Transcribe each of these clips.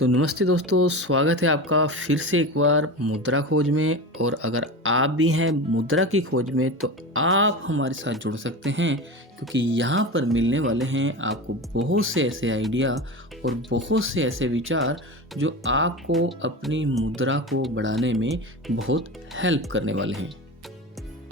तो नमस्ते दोस्तों, स्वागत है आपका फिर से एक बार मुद्रा खोज में। और अगर आप भी हैं मुद्रा की खोज में तो आप हमारे साथ जुड़ सकते हैं, क्योंकि यहाँ पर मिलने वाले हैं आपको बहुत से ऐसे आइडिया और बहुत से ऐसे विचार जो आपको अपनी मुद्रा को बढ़ाने में बहुत हेल्प करने वाले हैं।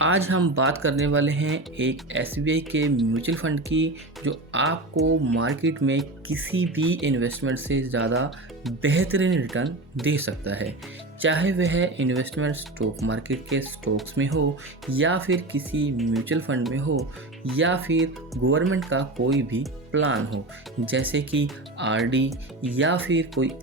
आज हम बात करने वाले हैं एक एसबीआई के म्यूचुअल फंड की, जो आपको मार्केट में किसी भी इन्वेस्टमेंट से ज़्यादा बेहतरीन रिटर्न दे सकता है। चाहे वह इन्वेस्टमेंट स्टॉक मार्केट के स्टॉक्स में हो, या फिर किसी म्यूचुअल फंड में हो, या फिर गवर्नमेंट का कोई भी प्लान हो, जैसे कि आरडी, या फिर कोई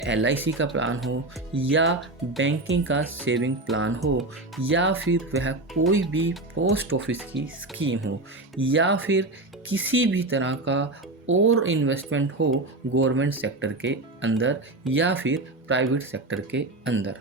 एलआईसी का प्लान हो, या बैंकिंग का सेविंग प्लान हो, या फिर वह कोई भी पोस्ट ऑफिस की स्कीम हो, या फिर किसी भी तरह का और इन्वेस्टमेंट हो गवर्नमेंट सेक्टर के अंदर या फिर प्राइवेट सेक्टर के अंदर।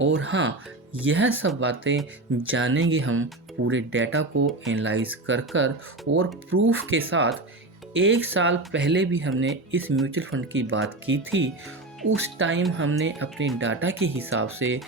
और हाँ, यह सब बातें जानेंगे हम पूरे डेटा को एनालाइज कर और प्रूफ के साथ। एक साल पहले भी हमने इस म्यूचुअल फंड की बात की थी। उस टाइम हमने अपने डाटा के हिसाब से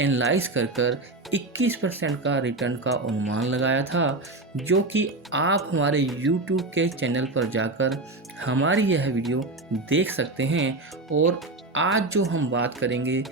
एनालाइज कर 21% का रिटर्न का अनुमान लगाया था, जो कि आप हमारे YouTube के चैनल पर जाकर हमारी यह वीडियो देख सकते हैं। और आज जो हम बात करेंगे,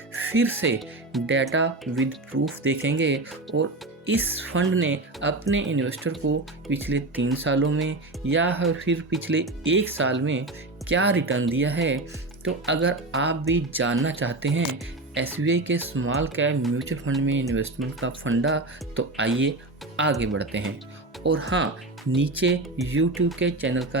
फिर से डाटा विद प्रूफ देखेंगे। और इस फंड ने अपने इन्वेस्टर को पिछले 3 सालों में या फिर पिछले 1 साल में क्या रिटर्न दिया है। तो अगर आप भी जानना चाहते हैं एसबीआई के स्मॉल कैप म्यूचुअल फंड में इन्वेस्टमेंट का फंडा, तो आइए आगे बढ़ते हैं। और हाँ, नीचे YouTube के चैनल का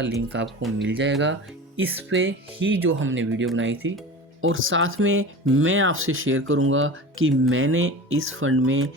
लिंक आपको मिल जाएगा, इस पे ही जो हमने वीडियो बनाई थी। और साथ में मैं आपसे शेयर करूँगा कि मैंने इस फंड में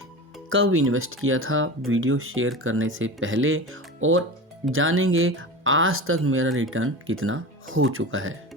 कब इन्वेस्ट किया था वीडियो शेयर करने से पहले, और जानेंगे आज तक मेरा रिटर्न कितना हो चुका है।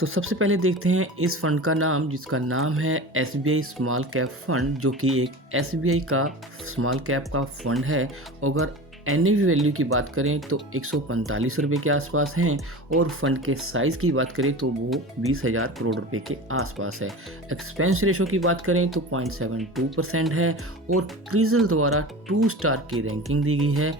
तो सबसे पहले देखते हैं इस फंड का नाम, जिसका नाम है एसबीआई स्मॉल कैप फंड, जो कि एक एसबीआई का स्मॉल कैप का फंड है। अगर एनएवी वैल्यू की बात करें तो 145 रुपये के आसपास हैं, और फंड के साइज़ की बात करें तो वो 20,000 करोड़ रुपए के आसपास है। एक्सपेंस रेशो की बात करें तो 0.72% है, और क्रिजल द्वारा 2 स्टार की रैंकिंग दी गई है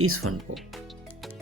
इस फंड को।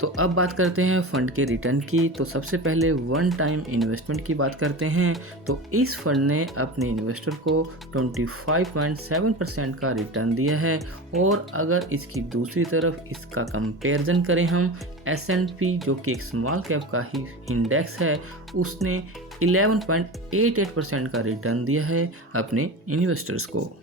तो अब बात करते हैं फंड के रिटर्न की। तो सबसे पहले वन टाइम इन्वेस्टमेंट की बात करते हैं। तो इस फंड ने अपने इन्वेस्टर को 25.7% का रिटर्न दिया है। और अगर इसकी दूसरी तरफ इसका कंपैरिजन करें हम, S&P जो कि एक स्मॉल कैप का ही इंडेक्स है, उसने 11.88% का रिटर्न दिया है अपने इन्वेस्टर्स को।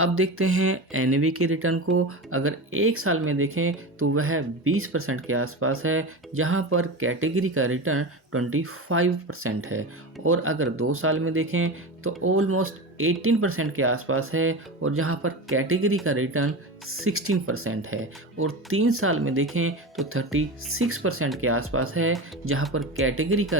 अब देखते हैं एनएवी के रिटर्न को। अगर 1 साल में देखें तो वह 20% के आसपास है, जहां पर कैटेगरी का रिटर्न 25% है। और अगर 2 साल में देखें तो ऑलमोस्ट 18% के आसपास है, और जहां पर कैटेगरी का रिटर्न 16% है। और 3 साल में देखें तो 36% के आसपास है, जहां पर कैटेगरी का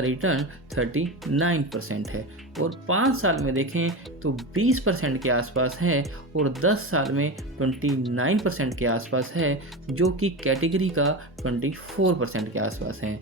रिटर्न 39% है। और 5 साल में देखें तो 20% के आसपास है, और 10 साल में 29% के आसपास है, जो कि कैटेगरी का 24% के आसपास है।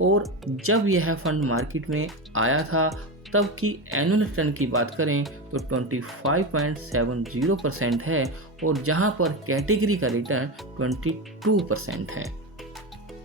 और जब यह फंड मार्केट में आया था तब की एनुअल रिटर्न की बात करें तो 25.70% है, और जहां पर कैटेगरी का रिटर्न 22% है।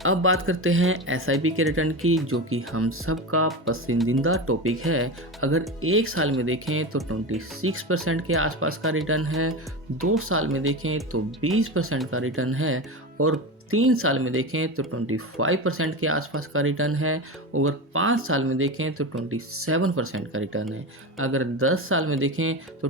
अब बात करते हैं एसआईपी के रिटर्न की, जो कि हम सबका पसंदीदा टॉपिक है। अगर 1 साल में देखें तो 26% के आसपास का रिटर्न है, 2 साल में देखें तो 20% का रिटर्न है, और 3 साल में देखें तो 25% के आसपास का रिटर्न है, और 5 साल में देखें तो 27% का रिटर्न है। अगर 10 साल में देखें तो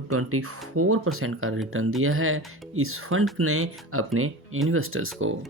24% का रिटर्न दिया है इस फंड ने अपने इन्वेस्टर्स को।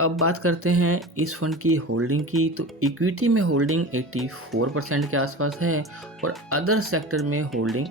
अब बात करते हैं इस फंड की होल्डिंग की। तो इक्विटी में होल्डिंग 84% के आसपास है, और अदर सेक्टर में होल्डिंग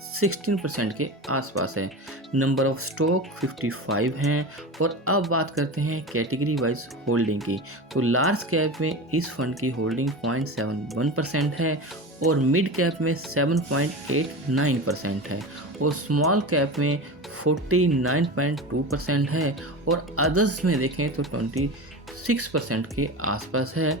16% के आसपास है। नंबर ऑफ स्टॉक 55 हैं। और अब बात करते हैं कैटेगरी वाइज होल्डिंग की। तो लार्ज कैप में इस फंड की होल्डिंग 0.71% है, और मिड कैप में 7.89% है, और स्मॉल कैप में 49.2% है, और अदर्स में देखें तो 26% के आसपास है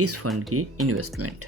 इस फंड की इन्वेस्टमेंट।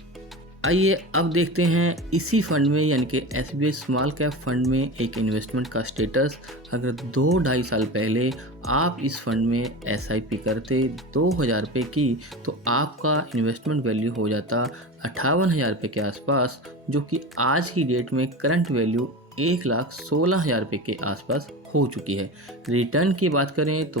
आइए अब देखते हैं इसी फंड में यानी कि SBI स्मॉल कैप फंड में एक इन्वेस्टमेंट का स्टेटस। अगर 2-2.5 साल पहले आप इस फंड में SIP करते 2,000 रुपये की, तो आपका इन्वेस्टमेंट वैल्यू हो जाता 58,000 रुपये के आसपास, जो कि आज की डेट में करंट वैल्यू 1,16,000 रुपये के आसपास हो चुकी है। रिटर्न की बात करें तो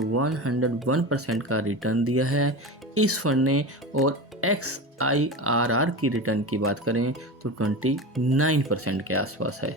101% का रिटर्न दिया है इस फंड ने, और XIRR की रिटर्न की बात करें तो 29% के आसपास है।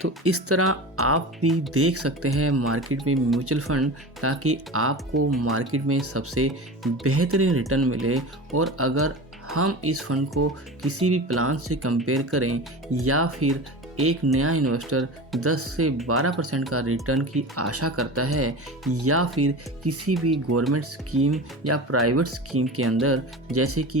तो इस तरह आप भी देख सकते हैं मार्केट में म्यूचुअल फंड, ताकि आपको मार्केट में सबसे बेहतरीन रिटर्न मिले। और अगर हम इस फंड को किसी भी प्लान से कंपेयर करें, या फिर एक नया इन्वेस्टर 10 से 12% का रिटर्न की आशा करता है, या फिर किसी भी गवर्नमेंट स्कीम या प्राइवेट स्कीम के अंदर जैसे कि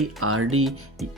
RD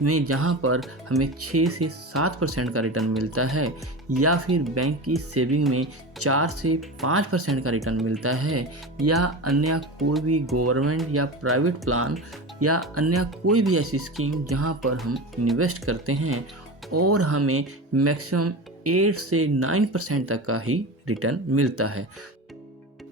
में, जहां पर हमें 6 से 7% का रिटर्न मिलता है, या फिर बैंक की सेविंग में 4 से 5% का रिटर्न मिलता है, या अन्य कोई भी गवर्नमेंट या प्राइवेट प्लान या अन्य कोई भी ऐसी स्कीम जहां पर हम इन्वेस्ट करते हैं और हमें मैक्सिमम 8 से 9% तक का ही रिटर्न मिलता है,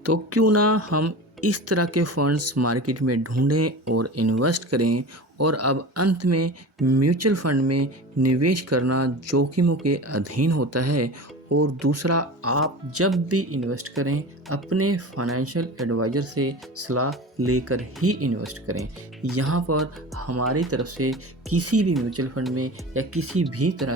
तो क्यों ना हम इस तरह के फंड्स मार्केट में ढूंढें और इन्वेस्ट करें। और अब अंत में, म्यूचुअल फंड में निवेश करना जोखिमों के अधीन होता है। और दूसरा, आप जब भी इन्वेस्ट करें अपने फाइनेंशियल एडवाइज़र से सलाह लेकर ही इन्वेस्ट करें। यहाँ पर हमारी तरफ से किसी भी म्यूचुअल फंड में या किसी भी तरह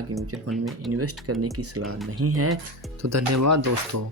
के म्यूचुअल फंड में इन्वेस्ट करने की सलाह नहीं है। तो धन्यवाद दोस्तों।